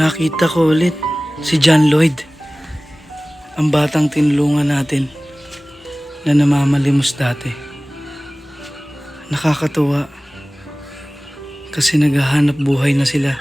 Nakita ko ulit si John Lloyd, ang batang tinulungan natin na namamalimos dati. Nakakatuwa kasi naghahanap buhay na sila.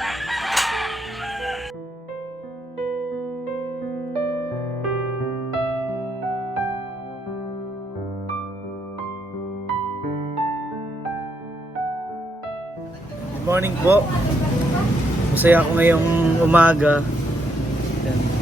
Good morning po. Masaya ako ngayong umaga.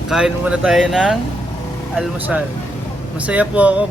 Kain muna tayo ng almusal. Masaya po ako.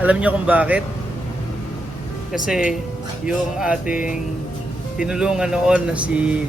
Alam niyo kung bakit? Kasi yung ating tinulungan noon na si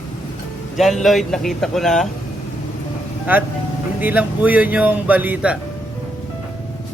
John Lloyd, nakita ko na. At hindi lang po yun yung balita.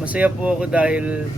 Masaya po ako dahil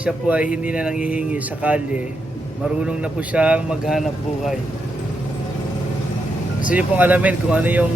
siya po ay hindi na nanghihingi sa kalye. Marunong na po siyang maghanap buhay. Gusto niyo pong alamin kung ano yung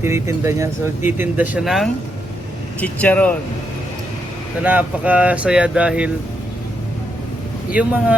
tinitinda niya. So, titinda siya ng chicharon. So, napakasaya dahil yung mga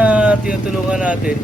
tinutulungan natin,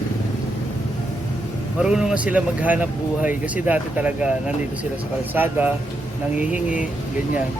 marunong na sila maghanap buhay. Kasi dati talaga, nandito sila sa kalsada, nanghihingi, ganyan.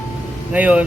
Ngayon,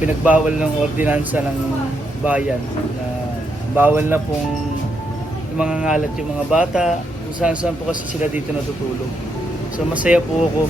pinagbawal ng ordinansa ng bayan na bawal na pong mga ngalat yung mga bata, kung saan po kasi sila dito natutulog. So masaya po ako.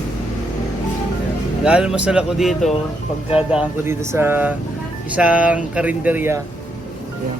Dahil masala ko dito, pagkadaan ko dito sa isang karinderya,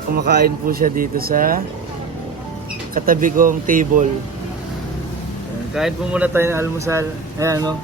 kumakain po siya dito sa katabi kong table. Kain po muna tayo ng almusal. Ayan, no?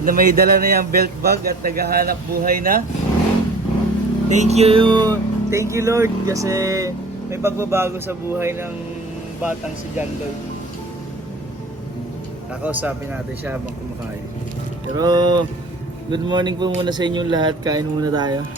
Na may dala na yung belt bag at naghahanap buhay na. Thank you Lord kasi may pagbabago sa buhay ng batang si John Lloyd. Kakausapin natin siya habang kumakain. Pero good morning po muna sa inyong lahat. Kain muna tayo.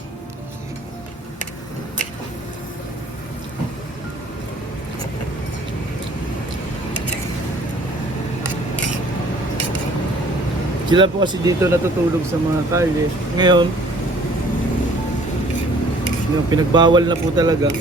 Sila po kasi dito natutulog sa mga kalye. Ngayon, pinagbawal na po talaga.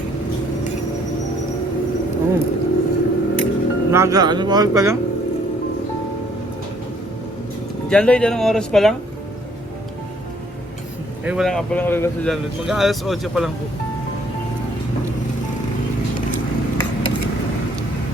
Naga, ano oras pa lang? John Lloyd, anong oras pa lang? Eh, wala nga palang oras sa John Lloyd. Mag-alas 8 pa lang po.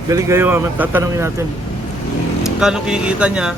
Galing kayo, tatanungin natin. Kano kinikita niya?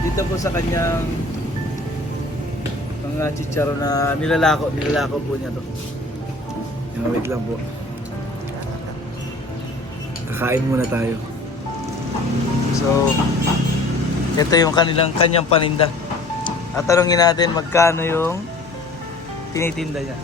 Dito po sa kanyang mga chicharo na nilalako po niya to. Wait lang po. Kakain muna tayo. So, ito yung kanyang paninda. At tanungin natin magkano yung tinitinda niya.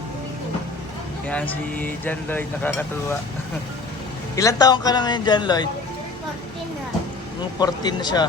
Yan si John Lloyd, nakakatuwa. Ilan taong ka na ngayon, John Lloyd? 14 na. 14 na siya.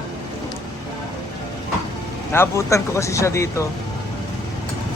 Naabutan ko kasi siya dito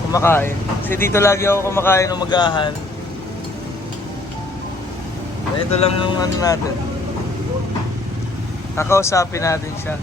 kumakain. Kasi dito lagi ako kumakain ng magahan. Ito lang yung ano natin. Kakausapin natin siya.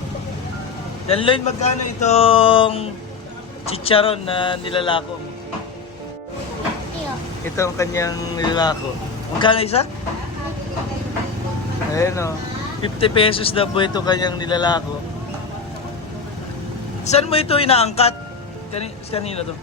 John Lloyd, magkano itong chicharon na nilalako mo? Ito ang kanyang nilalako. Magkano isa? Ayun o. 50 pesos na po ito kanyang nilalako. Saan mo ito inaangkat? Kanino to?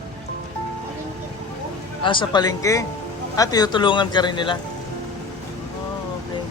Sa palengke? At tinutulungan ka rin nila? Oh, okay.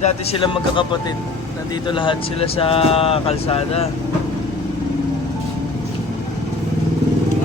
Dati sila magkakapatid. Nandito lahat sila sa kalsada.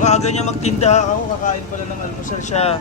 Ang aga niya magtinda ako, kakain pala ng almusal siya.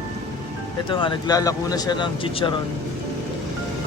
Ito nga, naglalako na siya ng chicharon.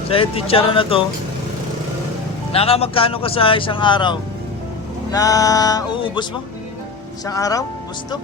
Sa chicharon na to, nakamagkano ka sa isang araw? Na uubos mo? Isang araw? Gusto?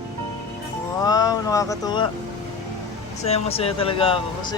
Wow, nakakatuwa. Masaya talaga ako kasi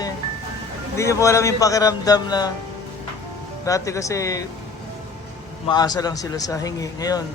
hindi ko po alam yung pakiramdam na dati kasi maasa lang sila sa hingi. Ngayon,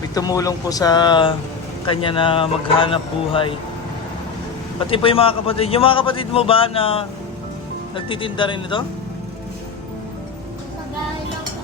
may tumulong po sa kanya na maghanap buhay. Pati po yung mga kapatid. Yung mga kapatid mo ba na nagtitinda rin ito? Sa bahay lang po.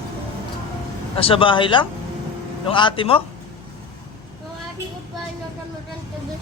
Nasa bahay lang? Yung ate mo? Yung ate Hindi pa nakamuran tabi.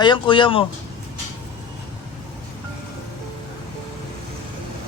Ay, ang kuya mo.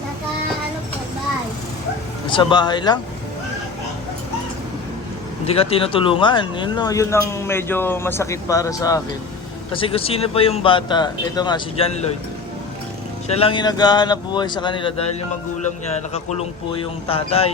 Naka ano po, bahay. Sa bahay lang. Hindi ka tinutulungan. Yun ang medyo masakit para sa akin. Kasi kung sino pa yung bata, ito nga si John Lloyd. Siya lang yung naghahanap buhay sa kanila dahil yung magulang niya, nakakulong po yung tatay.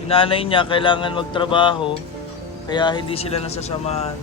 Yung nanay niya kailangan magtrabaho, kaya hindi sila nasasamahan.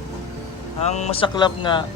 Ang masaklap nga,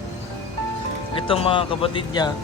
itong mga kapatid niya,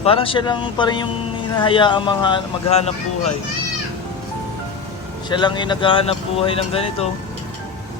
parang siya lang pa rin yung hinahayaang maghanap buhay. Siya lang yung naghahanap buhay ng ganito.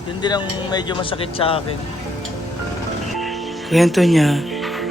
Yun din ang medyo masakit sa akin. Kwento niya,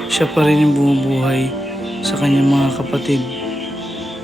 siya pa rin yung bumubuhay sa kanyang mga kapatid.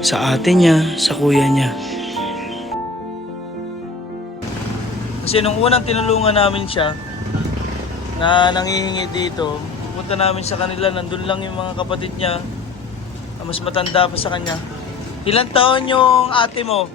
Sa ate niya, sa kuya niya. Kasi nung unang tinulungan namin siya, na nangihingi dito, pupunta namin sa kanila, nandun lang yung mga kapatid niya, na mas matanda pa sa kanya. Ilang taon yung ate mo?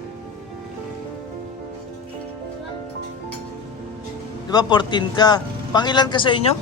Di ba 14 ka? Pang-ilan ka sa inyo?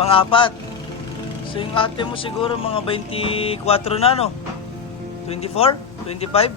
Pang-apat. So yung ate mo siguro mga 24 na, no? 24? 25?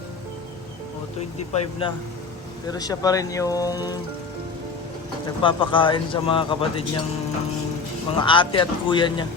O 25 na. Pero siya pa rin yung nagpapakain sa mga kapatid niyang mga ate at kuya niya.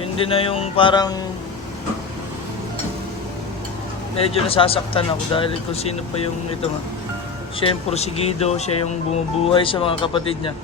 Yun din na yung parang medyo nasasaktan ako dahil kung sino pa yung ito nga. Siya yung porsigido, siya yung bumubuhay sa mga kapatid niya.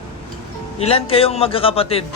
Ilan kayong magkakapatid?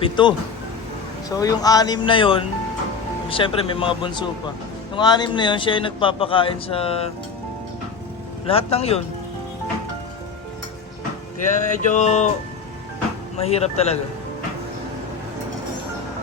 Ito po. 7. So yung 6 na yon, siyempre may mga bunso pa. Yung 6 na yon, siya yung nagpapakain sa lahat ng yun. Kaya medyo mahirap talaga.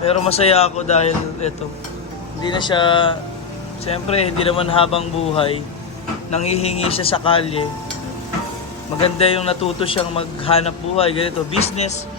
Pero masaya ako dahil ito, hindi na siya, siyempre hindi naman habang buhay, nanghihingi siya sa kalye. Maganda yung natuto siyang maghanap buhay, ganito, business.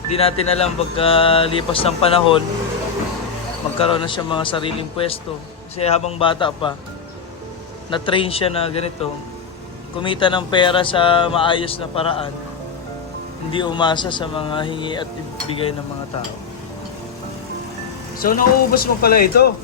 Hindi natin alam pagkalipas ng panahon, magkaroon na siya mga sariling pwesto. Kasi habang bata pa, na-train siya na ganito, kumita ng pera sa maayos na paraan, hindi umasa sa mga hingi at ibigay ng mga tao. So nauubos mo pala ito.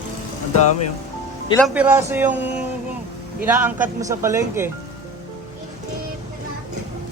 Ang dami oh. Ilang piraso yung inaangkat mo sa palengke?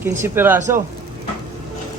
15 piraso.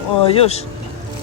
Oh, ayos.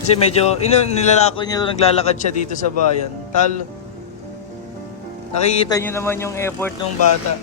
Kasi medyo nilalako niya naglalakad siya dito sa bayan. Nakikita niyo naman yung effort ng bata.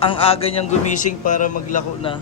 Ang aga niyang gumising para maglako na.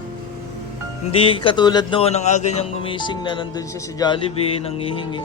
Hindi katulad noon, ang aga niyang gumising na nandun siya sa Jollibee, nanghihingi.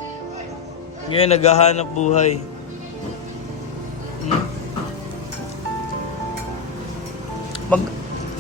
Ngayon, naghahanap buhay.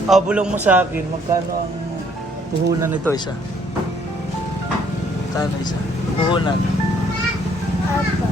Abulong mo sa akin, magkano ang puhunan nito isa? Magkano isa? Puhunan? Opo.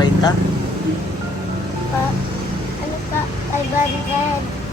30? Ano pa? 500.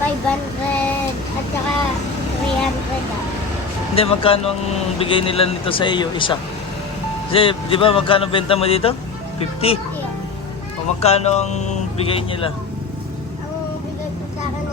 500 at saka 300. Hindi, magkano ang bigay nila nito sa iyo, isa? Kasi, di ba, magkano benta mo dito? 50? Yeah. O magkano ang bigay nila? Ang bigay ko sa akin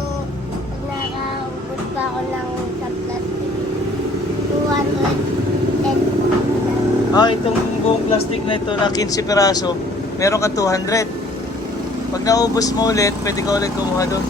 pag nakaubos pa ako ng sa plastic, 210 po. Itong buong plastic na ito na 15 piraso, meron ka 200. Pag naubos mo ulit, pwede ka ulit kumuha doon.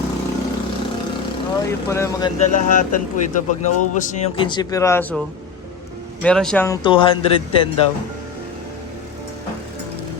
Yun pala maganda, lahatan po ito. Pag naubos niyo yung 15 piraso, meron siyang 210 daw.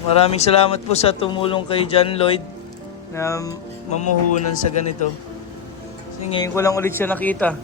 Maraming salamat po sa tumulong kay John Lloyd na mamuhunan sa ganito. Kasi ngayon ko lang ulit siya nakita.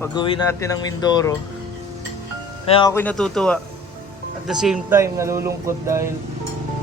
Pag-uwi natin ng Mindoro. Kaya ako'y natutuwa. At the same time, nalulungkot dahil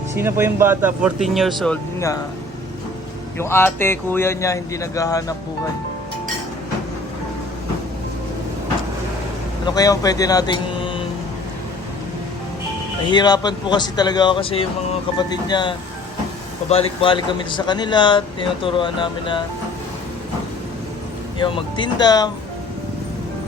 sino pa yung bata, 14 years old nga. Yung ate, kuya niya, hindi naghahanap buhay. Ano kaya pwede nating... Nahihirapan po kasi talaga ako kasi yung mga kapatid niya, pabalik-balik kami sa kanila, tinuturuan namin na yung magtinda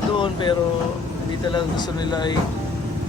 doon, pero hindi talaga gusto nila ay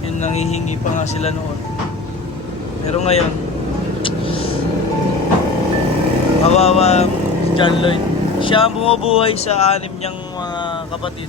yun, nangihingi pa nga sila noon. Pero ngayon, kawawa si John Lloyd. Siya ang bumubuhay sa anim niyang mga kapatid.